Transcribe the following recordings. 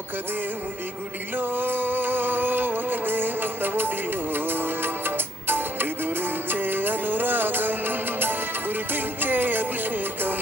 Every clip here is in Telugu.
ఒక దేవుడి గుడిలో ఒక దేవత ఒడిలో ఎదురించే అనురాగం కురిపించే అభిషేకం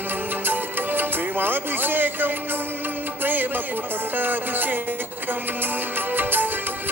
ప్రేమాభిషేకం ప్రేమకు పట్టాభిషేకం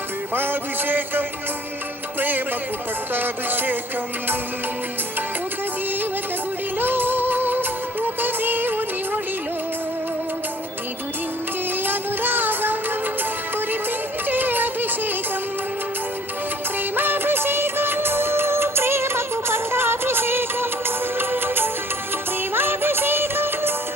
ప్రేమాభిషేకం ప్రేమకు పట్టాభిషేకం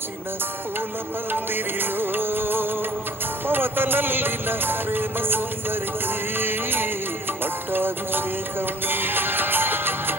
పూల పందిరిలో మమతలల్లిన ప్రేమ సుందరికి పట్టాభిషేకం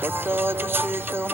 పట్టాభిషేకం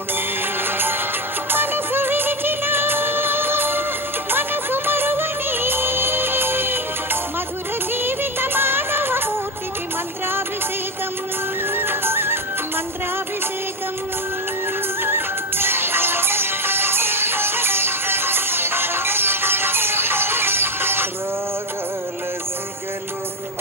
మధుర జీవిత మానవమూర్తికి మంత్రాభిషేకం మంత్రాభిషేకం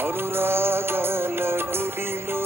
అనురాగాల గుడిలో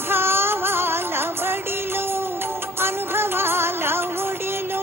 భావాల బడిలో అనుభవాల ఒడిలో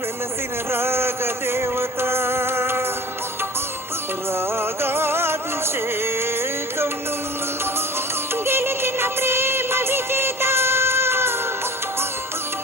వెలసిన రాగ దేవత రాగాభిషేకం గెలిచిన ప్రేమ విజేత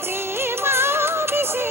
ప్రేమాభిషేకం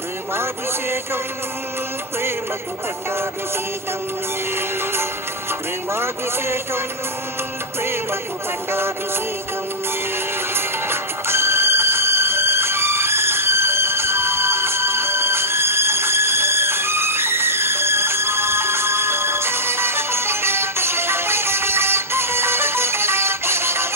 ప్రేమాభిషేకం ప్రేమకు పట్టాభిషేకం ప్రేమాభిషేకం ప్రేమకు పట్టాభిషేకం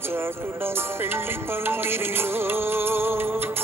చాటున పెళ్లి పందిరిలో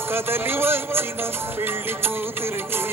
కదలి వచ్చిన పెళ్లి కూతురికి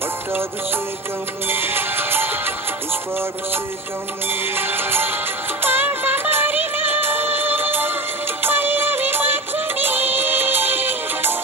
పట్టాభిషేకం పుష్పాభిషేకం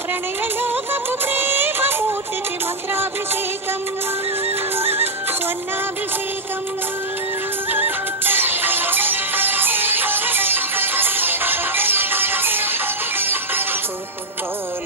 ప్రణయలోకపు ప్రేమమూర్తికి మంత్రాభిషేకం స్వర్ణాభిషేకం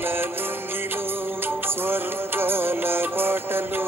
లింగిలో స్వర్గాల బాటలో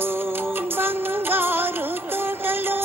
బంగారు తోటలో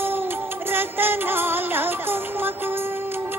రతనాల కొమ్మకు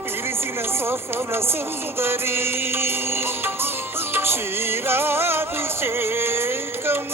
విరిసిన స్వప్న సుందరి క్షీరాభిషేకం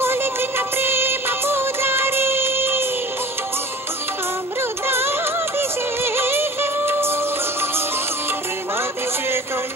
కొలిచిన ప్రేమ పూజారి అమృతాభిషేకం ప్రేమాభిషేకం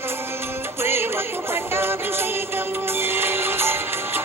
ప్రేమకు పట్టాభిషేకం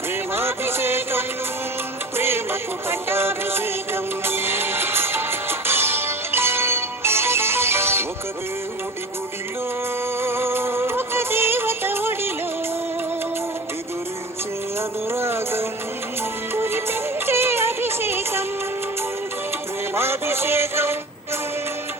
ప్రేమాభిషేకం ప్రేమకు పట్టాభిషేకం ఒక దేవుడి గుడిలో ఒక దేవత ఒడిలో ఎదురించే అనురాగం కురిపించే అభిషేకం ప్రేమాభిషేకం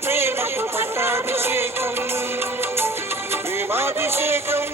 ప్రేమకు పట్టాభిషేకం ప్రేమాభిషేకం